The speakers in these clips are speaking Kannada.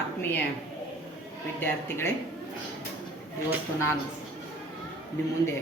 ಆತ್ಮೀಯ ವಿದ್ಯಾರ್ಥಿಗಳೇ, ಇವತ್ತು ನಾನು ನಿಮ್ಮ ಮುಂದೆ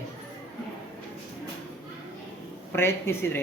ಪ್ರಯತ್ನಿಸಿದರೆ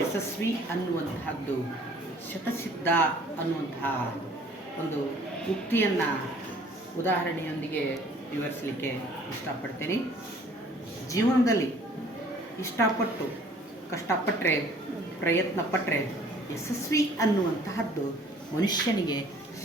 ಯಶಸ್ವಿ ಅನ್ನುವಂತಹದ್ದು ಶತಸಿದ್ಧ ಅನ್ನುವಂತಹ ಒಂದು ಉಕ್ತಿಯನ್ನು ಉದಾಹರಣೆಯೊಂದಿಗೆ ವಿವರಿಸಲಿಕ್ಕೆ ಇಷ್ಟಪಡ್ತೀನಿ. ಜೀವನದಲ್ಲಿ ಇಷ್ಟಪಟ್ಟು ಕಷ್ಟಪಟ್ಟರೆ ಪ್ರಯತ್ನ ಪಟ್ಟರೆ ಯಶಸ್ವಿ ಅನ್ನುವಂತಹದ್ದು ಮನುಷ್ಯನಿಗೆ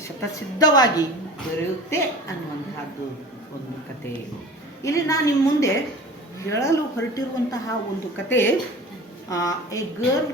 ಶತಸಿದ್ಧವಾಗಿ ದೊರೆಯುತ್ತೆ ಅನ್ನುವಂತಹದ್ದು ಒಂದು ಕತೆ. ಇಲ್ಲಿ ನಾನು ನಿಮ್ಮ ಮುಂದೆ ಹೇಳಲು ಹೊರಟಿರುವಂತಹ ಒಂದು ಕತೆ A girl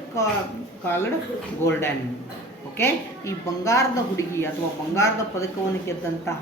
called golden. Okay, ಈ ಬಂಗಾರದ ಹುಡುಗಿ ಅಥವಾ ಬಂಗಾರದ ಪದಕವನ್ನು ಗೆದ್ದಂತಹ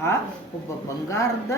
ಒಬ್ಬ ಬಂಗಾರದ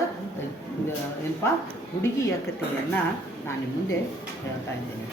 ಹುಡುಗಿಯ ಕಥೆಯನ್ನು ನಾನು ನಿಮ್ಮ ಮುಂದೆ ಹೇಳ್ತಾ ಇದ್ದೇನೆ.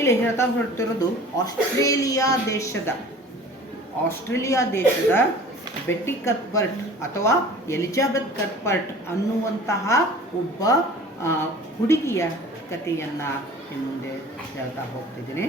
ಇಲ್ಲಿ ಹೇಳ್ತಾ ಹೊರಟಿರೋದು ಆಸ್ಟ್ರೇಲಿಯಾ ದೇಶದ ಬೆಟ್ಟಿ ಕತ್ಬರ್ಟ್ ಅಥವಾ ಎಲಿಜಾಬೆತ್ ಕತ್ಬರ್ಟ್ ಅನ್ನುವಂತಹ ಒಬ್ಬ ಹುಡುಗಿಯ ಕಥೆಯನ್ನು ನಿಮ್ಮ ಮುಂದೆ ಹೇಳ್ತಾ ಹೋಗ್ತಿದ್ದೀನಿ.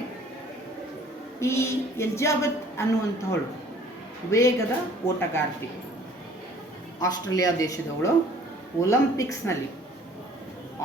ಈ ಎಲಿಜಾಬೆತ್ ಅನ್ನುವಂಥವಳು ವೇಗದ ಓಟಗಾರ್ತಿ. ಆಸ್ಟ್ರೇಲಿಯಾ ದೇಶದವಳು ಒಲಿಂಪಿಕ್ಸ್ನಲ್ಲಿ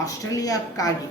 ಆಸ್ಟ್ರೇಲಿಯಾಕ್ಕಾಗಿ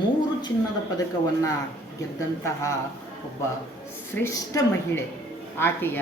3 ಚಿನ್ನದ ಪದಕವನ್ನು ಗೆದ್ದಂತಹ ಒಬ್ಬ ಶ್ರೇಷ್ಠ ಮಹಿಳೆ. ಆಕೆಯ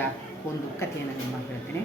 ಒಂದು ಕಥೆಯನ್ನು ನಿಮಗೆ ಹೇಳ್ತೀನಿ.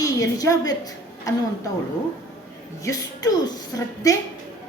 ಈ ಎಲಿಜಾಬೆತ್ ಅನ್ನುವಂಥವಳು ಎಷ್ಟು ಶ್ರದ್ಧೆ,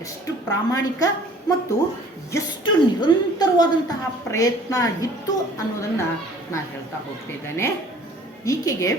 ಎಷ್ಟು ಪ್ರಾಮಾಣಿಕ ಮತ್ತು ಎಷ್ಟು ನಿರಂತರವಾದಂತಹ ಪ್ರಯತ್ನ ಇತ್ತು ಅನ್ನೋದನ್ನು ನಾನು ಹೇಳ್ತಾ ಹೋಗ್ತಿದ್ದೇನೆ. ಈಕೆಗೆ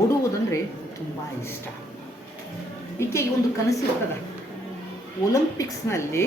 ಓಡುವುದಂದರೆ ತುಂಬ ಇಷ್ಟ. ಈಕೆಗೆ ಒಂದು ಕನಸಿರ್ತದೆ, ಒಲಿಂಪಿಕ್ಸ್ನಲ್ಲಿ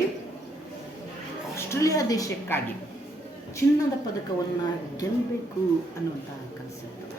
ಆಸ್ಟ್ರೇಲಿಯಾ ದೇಶಕ್ಕಾಗಿ ಚಿನ್ನದ ಪದಕವನ್ನು ಗೆಲ್ಲಬೇಕು ಅನ್ನುವಂತಹ ಕನಸಿರ್ತದೆ.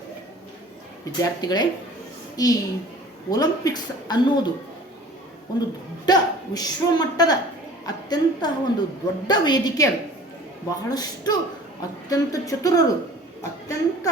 ವಿದ್ಯಾರ್ಥಿಗಳೇ, ಈ ಒಲಿಂಪಿಕ್ಸ್ ಅನ್ನೋದು ಒಂದು ದೊಡ್ಡ ವಿಶ್ವಮಟ್ಟದ ಅತ್ಯಂತ ಒಂದು ದೊಡ್ಡ ವೇದಿಕೆ. ಬಹಳಷ್ಟು ಅತ್ಯಂತ ಚತುರರು, ಅತ್ಯಂತ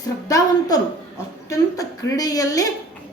ಶ್ರದ್ಧಾವಂತರು, ಅತ್ಯಂತ ಕ್ರೀಡೆಯಲ್ಲಿ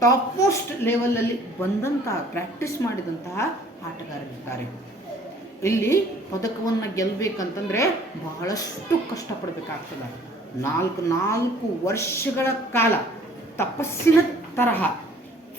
ಟಾಪ್ ಮೋಸ್ಟ್ ಲೆವೆಲಲ್ಲಿ ಬಂದಂತಹ ವರ್ಷ ಮಾಡಿದಂತಹ ಆಟಗಾರರಿದ್ದಾರೆ. ಇಲ್ಲಿ ಪದಕವನ್ನು ಗೆಲ್ಲಬೇಕಂತಂದರೆ ಬಹಳಷ್ಟು ಕಷ್ಟಪಡಬೇಕಾಗ್ತದೆ. 4 ವರ್ಷಗಳ ಕಾಲ ತಪಸ್ಸಿನ ತರಹ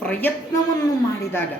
ಪ್ರಯತ್ನವನ್ನು ಮಾಡಿದಾಗ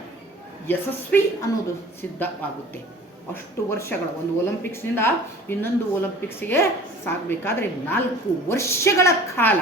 ಯಶಸ್ವಿ ಅನ್ನೋದು ಸಿದ್ಧವಾಗುತ್ತೆ. ಅಷ್ಟು ವರ್ಷಗಳ ಒಂದು ಒಲಿಂಪಿಕ್ಸ್ನಿಂದ ಇನ್ನೊಂದು ಒಲಿಂಪಿಕ್ಸ್ಗೆ ಸಾಗಬೇಕಾದ್ರೆ 4 ವರ್ಷಗಳ ಕಾಲ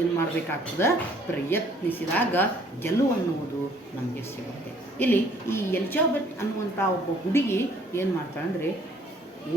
ಏನು ಮಾಡಬೇಕಾಗ್ತದೆ, ಪ್ರಯತ್ನಿಸಿದಾಗ ಗೆಲುವನ್ನುವುದು ನಮಗೆ ಸಿಗುತ್ತೆ. ಇಲ್ಲಿ ಈ ಎಲಿಜಾಬೆತ್ ಅನ್ನುವಂಥ ಒಬ್ಬ ಹುಡುಗಿ ಏನು ಮಾಡ್ತಾಳೆ ಅಂದರೆ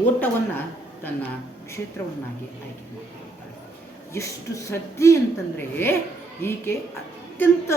ಓಟವನ್ನು ತನ್ನ ಕ್ಷೇತ್ರವನ್ನಾಗಿ ಆಯ್ಕೆ ಮಾಡ್ಕೊಳ್ತಾಳೆ. ಎಷ್ಟು ಶ್ರದ್ಧೆ ಅಂತಂದರೆ ಈಕೆ ಅತ್ಯಂತ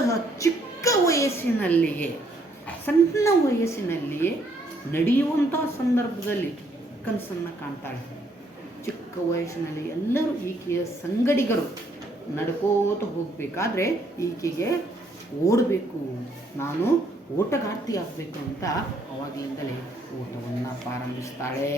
ಚಿಕ್ಕ ವಯಸ್ಸಿನಲ್ಲಿಯೇ, ಸಣ್ಣ ವಯಸ್ಸಿನಲ್ಲಿಯೇ ನಡೆಯುವಂಥ ಸಂದರ್ಭದಲ್ಲಿ ಕನಸನ್ನು ಕಾಣ್ತಾಳೆ. ಚಿಕ್ಕ ವಯಸ್ಸಿನಲ್ಲಿ ಎಲ್ಲರೂ ಈಕೆಯ ಸಂಗಡಿಗರು ನಡ್ಕೋತ ಹೋಗಬೇಕಾದ್ರೆ ಈಕೆಗೆ ಓಡಬೇಕು, ನಾನು ಓಟಗಾರ್ತಿ ಆಗಬೇಕು ಅಂತ ಅವಾಗಲಿಂದಲೇ ಓಟವನ್ನು ಪ್ರಾರಂಭಿಸ್ತಾಳೆ.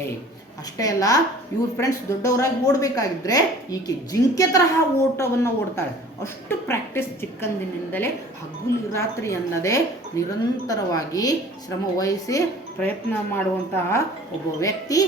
ಅಷ್ಟೇ ಅಲ್ಲ, ಇವ್ರ ಫ್ರೆಂಡ್ಸ್ ದೊಡ್ಡವರಾಗಿ ಓಡಬೇಕಾಗಿದ್ದರೆ ಈಕೆ ಜಿಂಕೆ ತರಹ ಓಟವನ್ನು ಓಡ್ತಾಳೆ. ಅಷ್ಟು ಪ್ರಾಕ್ಟೀಸ್ ಚಿಕ್ಕಂದಿನಿಂದಲೇ ಹಗಲು ರಾತ್ರಿ ಅನ್ನದೇ ನಿರಂತರವಾಗಿ ಶ್ರಮ ವಹಿಸಿ ಪ್ರಯತ್ನ ಮಾಡುವಂತಹ ಒಬ್ಬ ವ್ಯಕ್ತಿ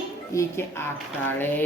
ಈಕೆ ಆಗ್ತಾಳೆ.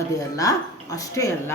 ಅದೇ ಅಲ್ಲ, ಅಷ್ಟೇ ಅಲ್ಲ,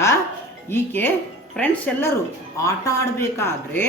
ಈಕೆ ಫ್ರೆಂಡ್ಸ್ ಎಲ್ಲರೂ ಆಟ ಆಡಬೇಕಾದ್ರೆ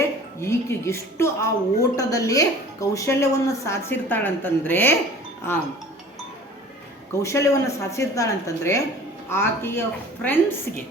ಈಕೆಗೆಷ್ಟು ಆ ಓಟದಲ್ಲಿ ಕೌಶಲ್ಯವನ್ನು ಸಾಧಿಸಿರ್ತಾಳಂತಂದರೆ ಆಕೆಯ ಫ್ರೆಂಡ್ಸ್ಗೆ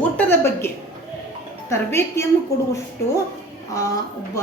ಓಟದ ಬಗ್ಗೆ ತರಬೇತಿಯನ್ನು ಕೊಡುವಷ್ಟು ಒಬ್ಬ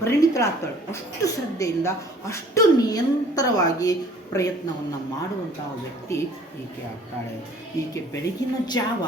ಪರಿಣಿತಳಾಗ್ತಾಳೆ. ಅಷ್ಟು ಶ್ರದ್ಧೆಯಿಂದ, ಅಷ್ಟು ನಿರಂತರವಾಗಿ ಪ್ರಯತ್ನವನ್ನು ಮಾಡುವಂತಹ ವ್ಯಕ್ತಿ ಈಕೆ ಆಗ್ತಾಳೆ. ಈಕೆ ಬೆಳಗಿನ ಜಾವ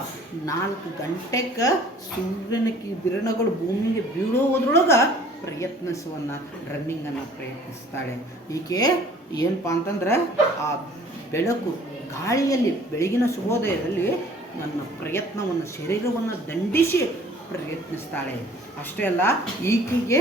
4 ಗಂಟೆಗೆ ಸೂರ್ಯನ ಕಿರಣಗಳು ಭೂಮಿಗೆ ಬೀಳೋದ್ರೊಳಗೆ ರನ್ನಿಂಗನ್ನು ಪ್ರಯತ್ನಿಸ್ತಾಳೆ. ಈಕೆ ಏನಪ್ಪ ಅಂತಂದ್ರೆ ಆ ಬೆಳಕು ಗಾಳಿಯಲ್ಲಿ ಬೆಳಗಿನ ಶುಭೋದಯದಲ್ಲಿ ನನ್ನ ಪ್ರಯತ್ನವನ್ನು, ಶರೀರವನ್ನು ದಂಡಿಸಿ ಪ್ರಯತ್ನಿಸ್ತಾಳೆ. ಅಷ್ಟೇ ಅಲ್ಲ, ಈಕೆಗೆ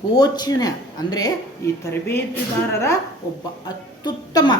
ಕೋಚಿನ ಅಂದರೆ ಈ ತರಬೇತುದಾರರ ಒಬ್ಬ ಅತ್ಯುತ್ತಮ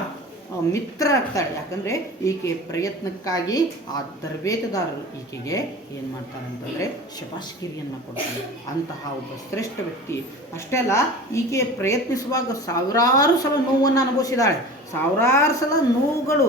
ಮಿತ್ರ ಆಗ್ತಾಳೆ. ಯಾಕಂದರೆ ಈಕೆ ಪ್ರಯತ್ನಕ್ಕಾಗಿ ಆ ತರಬೇತುದಾರರು ಈಕೆಗೆ ಏನು ಮಾಡ್ತಾರೆ ಅಂತಂದರೆ ಶಬಾಷ್ಗಿರಿಯನ್ನು ಕೊಡ್ತಾರೆ. ಅಂತಹ ಒಬ್ಬ ಶ್ರೇಷ್ಠ ವ್ಯಕ್ತಿ. ಅಷ್ಟೇ ಅಲ್ಲ, ಈಕೆ ಪ್ರಯತ್ನಿಸುವಾಗ ಸಾವಿರಾರು ಸಲ ನೋವನ್ನು ಅನುಭವಿಸಿದಾಳೆ. ಸಾವಿರಾರು ಸಲ ನೋವುಗಳು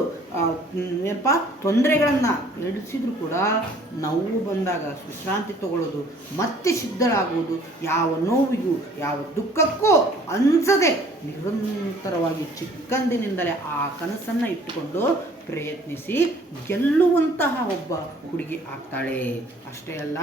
ತೊಂದರೆಗಳನ್ನು ಎದುರಿಸಿದ್ರು ಕೂಡ ನೋವು ಬಂದಾಗ ವಿಶ್ರಾಂತಿ ತಗೊಳ್ಳೋದು, ಮತ್ತೆ ಸಿದ್ಧರಾಗುವುದು, ಯಾವ ನೋವಿಗೂ ಯಾವ ದುಃಖಕ್ಕೂ ಅನ್ಸದೆ ನಿರಂತರವಾಗಿ ಚಿಕ್ಕಂದಿನಿಂದಲೇ ಆ ಕನಸನ್ನು ಇಟ್ಟುಕೊಂಡು ಪ್ರಯತ್ನಿಸಿ ಗೆಲ್ಲುವಂತಹ ಒಬ್ಬ ಹುಡುಗಿ ಆಗ್ತಾಳೆ. ಅಷ್ಟೇ ಅಲ್ಲ,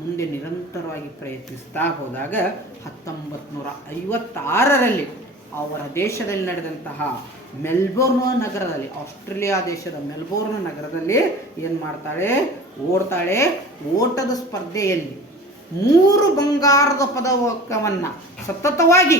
ಮುಂದೆ ನಿರಂತರವಾಗಿ ಪ್ರಯತ್ನಿಸ್ತಾ ಹೋದಾಗ 1956ರಲ್ಲಿ ಅವರ ದೇಶದಲ್ಲಿ ನಡೆದಂತಹ ಮೆಲ್ಬೋರ್ನ್ ನಗರದಲ್ಲಿ, ಆಸ್ಟ್ರೇಲಿಯಾ ದೇಶದ ಮೆಲ್ಬೋರ್ನ್ ನಗರದಲ್ಲಿ ಏನು ಮಾಡ್ತಾಳೆ, ಓಡ್ತಾಳೆ. ಓಟದ ಸ್ಪರ್ಧೆಯಲ್ಲಿ 3 ಬಂಗಾರದ ಪದಕವನ್ನು ಸತತವಾಗಿ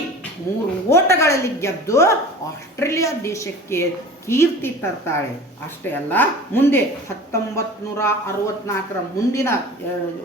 3 ಓಟಗಳಲ್ಲಿ ಗೆದ್ದು ಆಸ್ಟ್ರೇಲಿಯಾ ದೇಶಕ್ಕೆ ಕೀರ್ತಿ ತರ್ತಾಳೆ. ಅಷ್ಟೇ ಅಲ್ಲ, ಮುಂದೆ 1964ರ ಮುಂದಿನ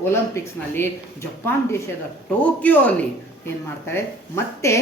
ಒಲಿಂಪಿಕ್ಸ್ನಲ್ಲಿ ಜಪಾನ್ ದೇಶದ ಟೋಕಿಯೋ ಅಲ್ಲಿ ಏನು ಮಾಡ್ತಾಳೆ, ಮತ್ತೆ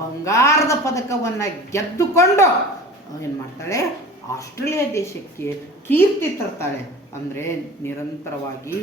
ಬಂಗಾರದ ಪದಕವನ್ನು ಗೆದ್ದುಕೊಂಡು ಏನು ಮಾಡ್ತಾಳೆ, ಆಸ್ಟ್ರೇಲಿಯಾ ದೇಶಕ್ಕೆ ಕೀರ್ತಿ ತರ್ತಾಳೆ. ಅಂದರೆ ನಿರಂತರವಾಗಿ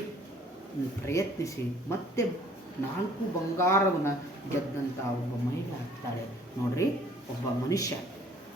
ಪ್ರಯತ್ನಿಸಿ ಮತ್ತೆ 4 ಬಂಗಾರವನ್ನು ಗೆದ್ದಂಥ ಒಬ್ಬ ಮಹಿಳೆ ಆಗ್ತಾಳೆ. ನೋಡ್ರಿ, ಒಬ್ಬ ಮನುಷ್ಯ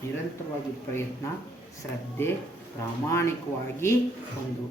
ನಿರಂತರವಾಗಿ ಪ್ರಯತ್ನ, ಶ್ರದ್ಧೆ, ಪ್ರಾಮಾಣಿಕವಾಗಿ ಒಂದು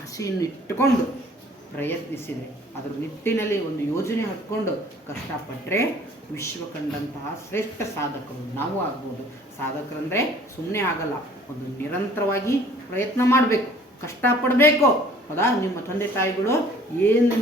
ಆಸೆಯನ್ನು ಇಟ್ಟುಕೊಂಡು ಪ್ರಯತ್ನಿಸಿದೆ, ಅದರ ನಿಟ್ಟಿನಲ್ಲಿ ಒಂದು ಯೋಜನೆ ಹಾಕ್ಕೊಂಡು ಕಷ್ಟಪಟ್ಟರೆ ವಿಶ್ವ ಕಂಡಂತಹ ಶ್ರೇಷ್ಠ ಸಾಧಕರು ನಾವು ಆಗ್ಬೋದು. ಸಾಧಕರಂದರೆ ಸುಮ್ಮನೆ ಆಗಲ್ಲ, ಒಂದು ನಿರಂತರವಾಗಿ ಪ್ರಯತ್ನ ಮಾಡಬೇಕು, ಕಷ್ಟಪಡಬೇಕು. ಹೌದಾ? ನಿಮ್ಮ ತಂದೆ ತಾಯಿಗಳು ಏನು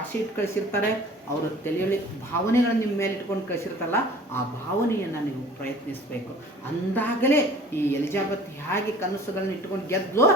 ಆಸೆ ಇಟ್ಟು ಕಳಿಸಿರ್ತಾರೆ, ಅವರ ತಲೆಯಲ್ಲಿ ಭಾವನೆಗಳನ್ನು ನಿಮ್ಮ ಮೇಲೆ ಇಟ್ಕೊಂಡು ಕಳಿಸಿರ್ತಾರಲ್ಲ, ಆ ಭಾವನೆಯನ್ನು ನೀವು ಪ್ರಯತ್ನಿಸಬೇಕು. ಅಂದಾಗಲೇ ಈ ಎಲಿಜಾಬೆತ್ ಹೇಗೆ ಕನಸುಗಳನ್ನ ಇಟ್ಕೊಂಡು ಗೆದ್ಲು,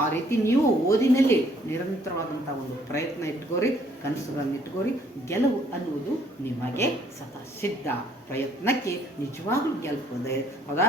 ಆ ರೀತಿ ನೀವು ಓದಿನಲ್ಲಿ ನಿರಂತರವಾದಂಥ ಒಂದು ಪ್ರಯತ್ನ ಇಟ್ಕೋರಿ, ಕನಸುಗಳನ್ನು ಇಟ್ಕೋರಿ. ಗೆಲುವು ಅನ್ನುವುದು ನಿಮಗೆ ಸದಾ ಸಿದ್ಧ. ಪ್ರಯತ್ನಕ್ಕೆ ನಿಜವಾಗ್ಲೂ ಗೆಲ್ತದೆ. ಹೌದಾ?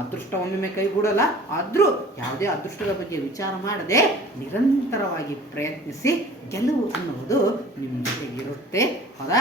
ಅದೃಷ್ಟ ಒಮ್ಮೊಮ್ಮೆ ಕೈಗೂಡಲ್ಲ, ಆದರೂ ಯಾವುದೇ ಅದೃಷ್ಟದ ಬಗ್ಗೆ ವಿಚಾರ ಮಾಡದೆ ನಿರಂತರವಾಗಿ ಪ್ರಯತ್ನಿಸಿ, ಗೆಲುವು ಅನ್ನುವುದು ನಿಮ್ಮ ಜೊತೆಗಿರುತ್ತೆ. ಹೌದಾ?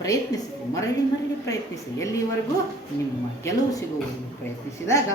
ಪ್ರಯತ್ನಿಸಿ, ಮರಳಿ ಮರಳಿ ಪ್ರಯತ್ನಿಸಿ, ಎಲ್ಲಿವರೆಗೂ ನಿಮ್ಮ ಗೆಲುವು ಸಿಗುವುದು. ಪ್ರಯತ್ನಿಸಿದಾಗ,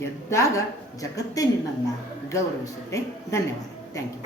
ಗೆದ್ದಾಗ ಜಗತ್ತೇ ನಿನ್ನನ್ನು ಗೌರವಿಸುತ್ತೆ. ಧನ್ಯವಾದ. Thank you.